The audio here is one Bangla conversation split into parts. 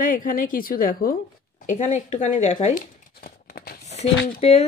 আমরা এখানে কিছু দেখো, এখানে একটুখানি দেখাই, সিম্পল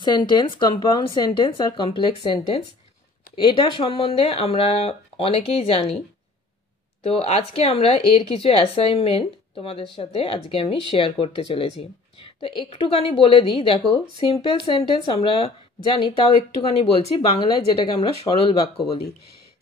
সেন্টেন্স, কম্পাউন্ড সেন্টেন্স আর কমপ্লেক্স সেন্টেন্স, এটা সম্বন্ধে আমরা অনেকেই জানি। তো আজকে আমরা এর কিছু অ্যাসাইনমেন্ট তোমাদের সাথে আজকে আমি শেয়ার করতে চলেছি। তো একটুখানি বলে দিই, দেখো সিম্পল সেন্টেন্স আমরা জানি, তাও একটুখানি বলছি বাংলায়, যেটাকে আমরা সরল বাক্য বলি।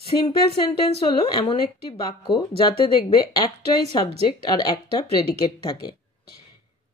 সিম্পল সেন্টেন্স হলো এমন একটি বাক্য যাতে দেখবে একটাই সাবজেক্ট আর একটা প্রেডিকেট থাকে।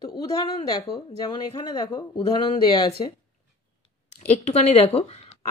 তো উদাহরণ দেখো, যেমন এখানে দেখো উদাহরণ দেয়া আছে, একটুখানি দেখো,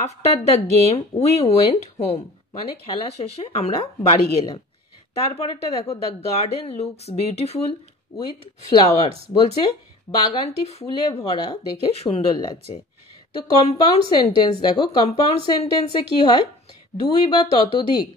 after the game we went home, মানে খেলা শেষে আমরা বাড়ি গেলাম। তারপরেরটা দেখো, the garden looks beautiful with flowers, বলছে বাগানটি ফুলে ভরা, দেখে সুন্দর লাগছে। তো কম্পাউন্ড সেন্টেন্স দেখো, কম্পাউন্ড সেন্টেন্সে কি হয়, দুই বা ততোধিক,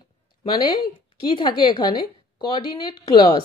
মানে কি থাকে এখানে, কোঅর্ডিনেট ক্লজ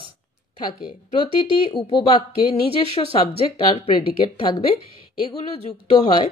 থাকে। প্রতিটি উপবাক্যে নিজস্ব সাবজেক্ট আর প্রেডিকেট থাকবে। এগুলো যুক্ত হয়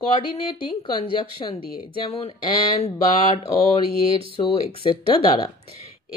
কোঅর্ডিনেটিং কনজাংশন দিয়ে, যেমন and, but, or, yet, so, etcetera দ্বারা।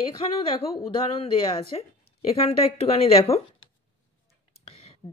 এখানেও দেখো উদাহরণ দেয়া আছে, এখানটা একটুখানি দেখো,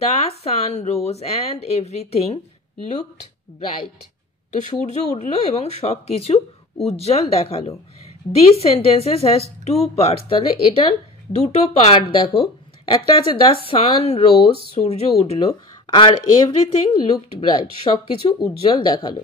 the sun rose and everything looked bright, তো সূর্য উঠলো এবং সব কিছু উজ্জ্বল দেখালো। This sentences has to parts, তাহলে এটার দুটো পার্ট দেখো, একটা আছে দ্য সান রোজ, সূর্য উঠলো, আর এভরিথিং লুকড ব্রাইট, সব কিছু উজ্জ্বল দেখালো।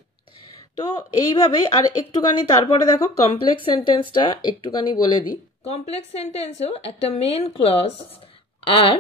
তো এইভাবেই, আর একটুখানি তারপরে দেখো কমপ্লেক্স সেন্টেন্সটা একটুখানি বলে দিই। কমপ্লেক্স সেন্টেন্সেও একটা মেন ক্লজ আর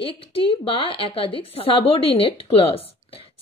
একটি বা একাধিক সাবঅর্ডিনেট ক্লজ।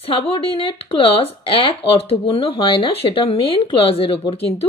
সাবঅর্ডিনেট ক্লজ এক অর্থপূর্ণ হয় না, সেটা মেন ক্লজের ওপর কিন্তু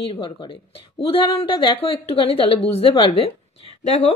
নির্ভর করে। উদাহরণটা দেখো একটুখানি, তাহলে বুঝতে পারবে। দেখো,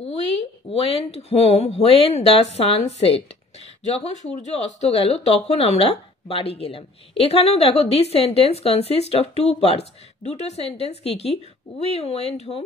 we went home when the sun set, যখন সূর্য অস্ত গেল তখন আমরা বাড়ি গেলাম। এখানেও দেখো, this sentence consist of two parts, দুটো সেন্টেন্স কি কি, we went home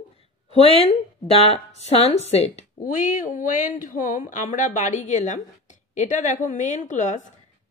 when the sun set, we went home আমরা বাড়ি গেলাম, এটা দেখো মেন ক্লজ।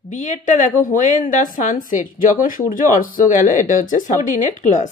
বিয়েরটা দেখো, হোয়েন দ্য সান সেট, যখন সূর্য অস্ত গেল, এটা হচ্ছে সাবঅর্ডিনেট ক্লজ।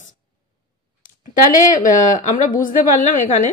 তাহলে আমরা বুঝতে পারলাম এখানে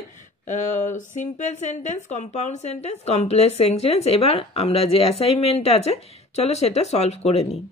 simple sentence, compound sentence, complex sentence. এবার আমরা যে অ্যাসাইনমেন্ট আছে, চলো সেটা সলভ করে নিই।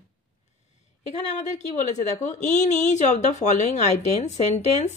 এখানে আমাদের কি বলেছে দেখো, in each of the following item sentence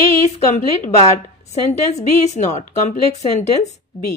A is complete but sentence B is not, complex sentence B,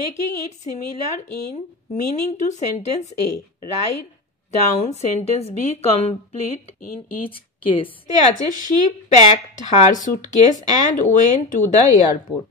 making it similar in meaning to sentence A, right down sentence B complete in each case. তে আছে, she packed her suitcase and went to the airport.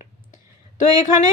তো এখানে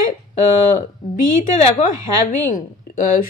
বিতে দেখো হ্যাভিং,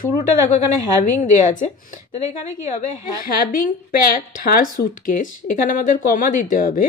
শুরুটা দেখো এখানে হ্যাভিং দেয়া আছে, তাহলে এখানে কি হবে, হ্যাভিং প্যাকড হার সুটকেস, এখানে আমাদের কমা দিতে হবে,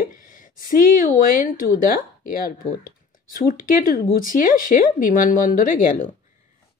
she went to the airport, suitcase গুছিয়ে সে বিমানবন্দরে গেল।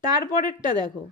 তারপরেরটা দেখো,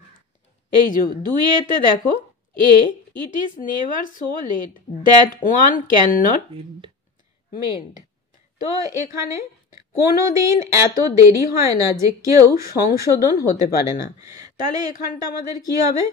এই যে দুইয়েতে দেখো, এ, it is never so late that one can not mend, তো এখানে কোনো দিন এত দেরি হয় না যে কেউ সংশোধন হতে পারে না। তাহলে এখানটা আমাদের কি হবে,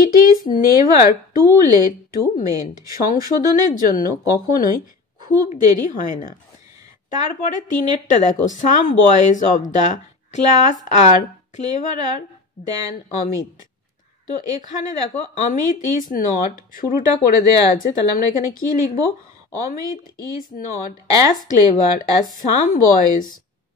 it is never too late to mend, সংশোধনের জন্য কখনোই খুব দেরি হয় না। তারপরে তিনেরটা দেখো, some boys of the class are cleverer than Amit, তো এখানে দেখো অমিত ইজ নট, শুরুটা করে দেয়া আছে, তাহলে আমরা এখানে কি লিখবো, Amit is not as clever as some boys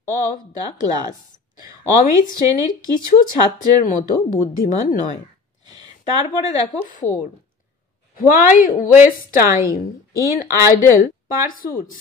of the class, Amit শ্রেণীর কিছু ছাত্রের মতো বুদ্ধিমান নয়। তারপরে দেখো 4, why waste time in idle pursuits,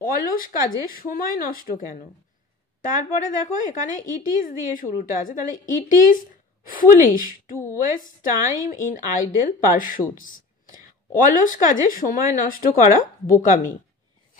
অলস কাজে সময় নষ্ট কেন। তারপরে দেখো এখানে ইট ইজ দিয়ে শুরুটা আছে, তাহলে it is foolish to waste time in idle pursuits, অলস কাজে সময় নষ্ট করা বোকামি।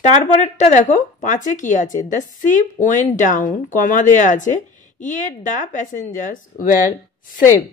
তারপরেরটা দেখো 5-এ কি আছে, the ship went down, comma দেয়া আছে, yet the passengers were saved,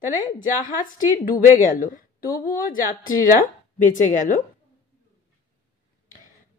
তাহলে জাহাজটি ডুবে গেল তবুও যাত্রীরা বেঁচে গেল।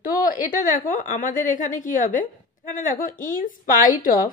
তো এটা দেখো আমাদের এখানে কি হবে, এখানে দেখো ইন স্পাইট অফ,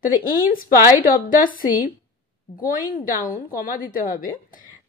তাহলে in spite of the ship going down, comma দিতে হবে,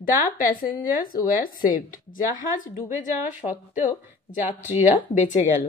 দ্য প্যাসেঞ্জার্স ওয়্যার সেভড, জাহাজ ডুবে যাওয়া সত্ত্বেও যাত্রীরা বেঁচে গেল।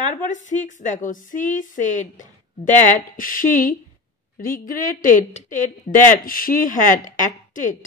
তারপরে 6 দেখো, she said that she regretted that she had acted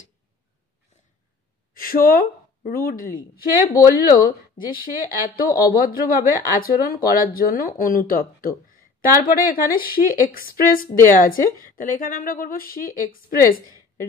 so rudely. সে বলল যে সে এত অভদ্রভাবে আচরণ করার জন্য অনুতপ্ত। তারপরে এখানে she expressed দেয়া আছে, তাহলে এখানে আমরা করব she expressed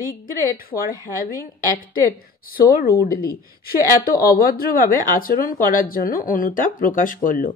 regret for having acted so rudely. সে এত অভদ্রভাবে আচরণ করার জন্য অনুতাপ প্রকাশ করলো।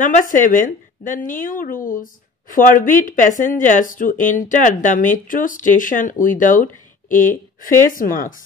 Number 7, the new rules forbid passengers to enter the metro station without a face mask.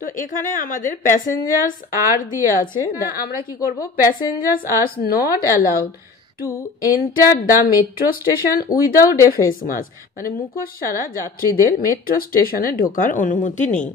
তো এখানে আমাদের প্যাসেঞ্জার্স আর দিয়ে আছে, আমরা কি করব, passengers are not allowed to enter the metro station without a face mask, মানে মুখোশ ছাড়া যাত্রীদের মেট্রো স্টেশনে ঢোকার অনুমতি নেই।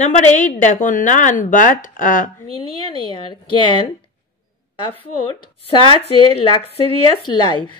নাম্বার 8 দেখো, none but a millionaire can afford such a luxurious life.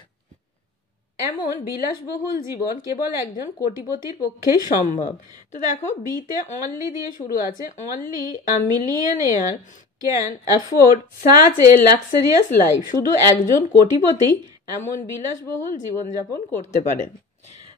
এমন বিলাসবহুল জীবন কেবল একজন কোটিপতির পক্ষেই সম্ভব। তো দেখো বিতে অনলি দিয়ে শুরু আছে, only a millionaire can afford such a luxurious life, শুধু একজন কোটিপতি এমন বিলাসবহুল জীবনযাপন করতে পারেন।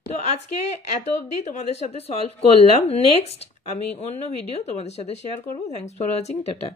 তো আজকে এত অবধি তোমাদের সাথে সলভ করলাম, নেক্সট আমি অন্য ভিডিও তোমাদের সাথে শেয়ার করবো। Thanks for watching, tata.